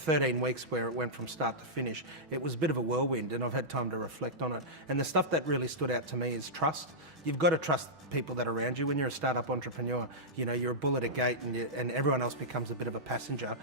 13 weeks where it went from start to finish, it was a bit of a whirlwind, and I've had time to reflect on it. And the stuff that really stood out to me is trust. You've got to trust people that are around you. When you're a startup entrepreneur, you know, you're a bull at a gate, and everyone else becomes a bit of a passenger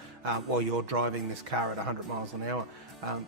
while you're driving this car at 100 miles an hour.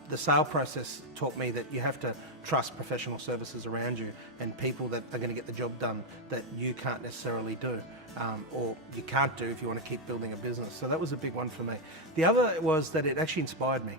The sale process taught me that you have to trust professional services around you and people that are going to get the job done that you can't necessarily do, or you can't do if you want to keep building a business. So that was a big one for me. The other was that it actually inspired me.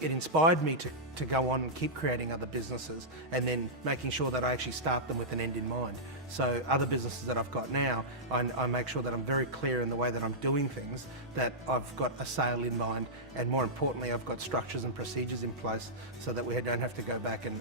It inspired me to go on and keep creating other businesses, and then making sure that I actually start them with an end in mind. So other businesses that I've got now, I make sure that I'm very clear in the way that I'm doing things, that I've got a sale in mind, and more importantly, I've got structures and procedures in place so that we don't have to go back and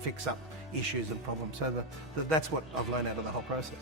fix up issues and problems. So that's what I've learned out of the whole process.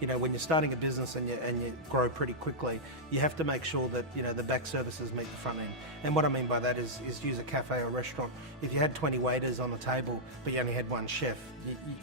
You know, when you're starting a business and you grow pretty quickly, you have to make sure that, you know, the back services meet the front end. And what I mean by that is use a cafe or restaurant. If you had 20 waiters on the table, but you only had one chef,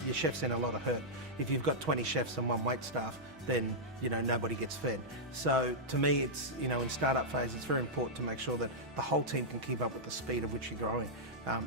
your chef's in a lot of hurt. If you've got 20 chefs and one wait staff, then, you know, nobody gets fed. So to me, it's, you know, in startup phase, it's very important to make sure that the whole team can keep up with the speed at which you're growing.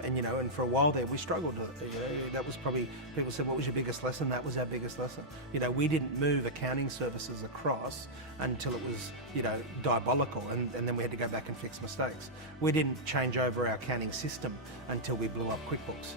And, you know, and for a while there, we struggled. You know, that was probably, people said, what was your biggest lesson? That was our biggest lesson. You know, we didn't move accounting services across until it was, you know, diabolical, and then we had to go back and fix mistakes. We didn't change over our accounting system until we blew up QuickBooks.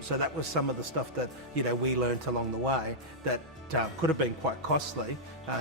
So that was some of the stuff that, you know, we learned along the way that could have been quite costly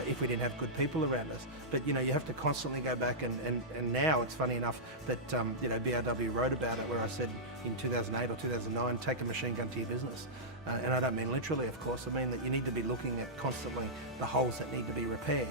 if we didn't have good people around us. But, you know, you have to constantly go back, and now it's funny enough that, you know, BRW wrote about it, where I said in 2008 or 2009, take a machine gun to your business. And I don't mean literally, of course. I mean that you need to be looking at constantly the holes that need to be repaired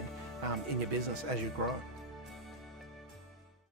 in your business as you grow.